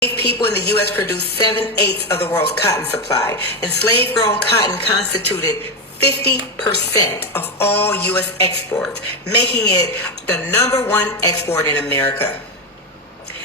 People in the U.S. produced 7/8 of the world's cotton supply, and slave-grown cotton constituted 50% of all U.S. exports, making it the #1 export in America.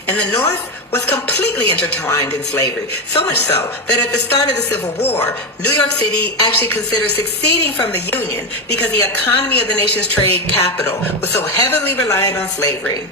And the North was completely intertwined in slavery, so much so that at the start of the Civil War, New York City actually considered seceding from the Union because the economy of the nation's trade capital was so heavily reliant on slavery.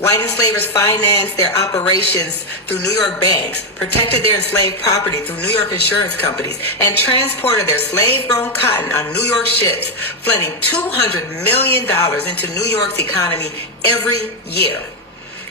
White enslavers financed their operations through New York banks, protected their enslaved property through New York insurance companies, and transported their slave-grown cotton on New York ships, flooding $200 million into New York's economy every year.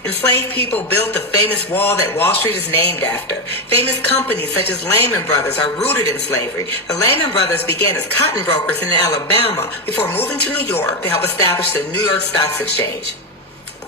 Enslaved people built the famous wall that Wall Street is named after. Famous companies such as Lehman Brothers are rooted in slavery. The Lehman Brothers began as cotton brokers in Alabama before moving to New York to help establish the New York Stock Exchange.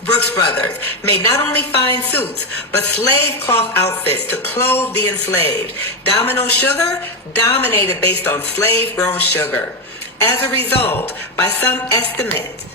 Brooks Brothers made not only fine suits, but slave cloth outfits to clothe the enslaved. Domino Sugar dominated based on slave-grown sugar. As a result, by some estimates,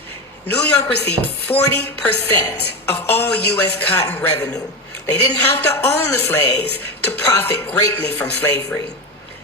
New York received 40% of all U.S. cotton revenue. They didn't have to own the slaves to profit greatly from slavery.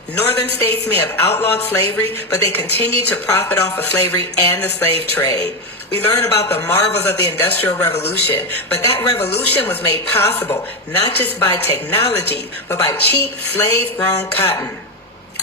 Northern states may have outlawed slavery, but they continued to profit off of slavery and the slave trade. We learn about the marvels of the Industrial Revolution, but that revolution was made possible not just by technology, but by cheap slave-grown cotton.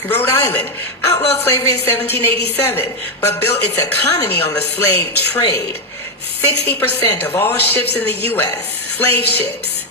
Rhode Island outlawed slavery in 1787, but built its economy on the slave trade. 60% of all ships in the U.S., slave ships,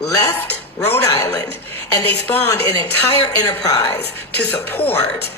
left Rhode Island, and they spawned an entire enterprise to support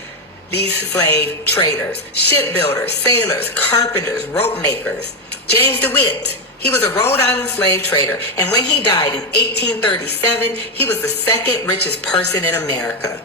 these slave traders, shipbuilders, sailors, carpenters, rope makers. James DeWitt, he was a Rhode Island slave trader, and when he died in 1837, he was the second richest person in America.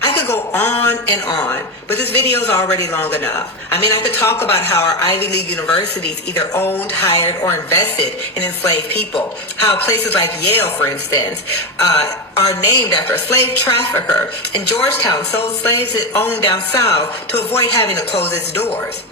I could go on, but this video is already long enough. I mean, I could talk about how our Ivy League universities either owned, hired, or invested in enslaved people. How places like Yale, for instance, are named after a slave trafficker, and Georgetown sold slaves it owned down south to avoid having to close its doors.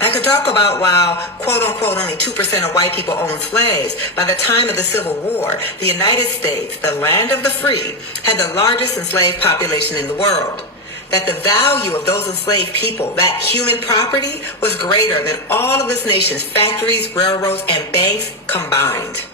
I could talk about while, quote-unquote, only 2% of white people owned slaves, by the time of the Civil War, the United States, the land of the free, had the largest enslaved population in the world. That the value of those enslaved people, that human property, was greater than all of this nation's factories, railroads, and banks combined.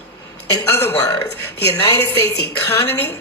In other words, the United States economy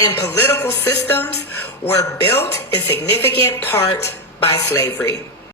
and political systems were built in significant part by slavery.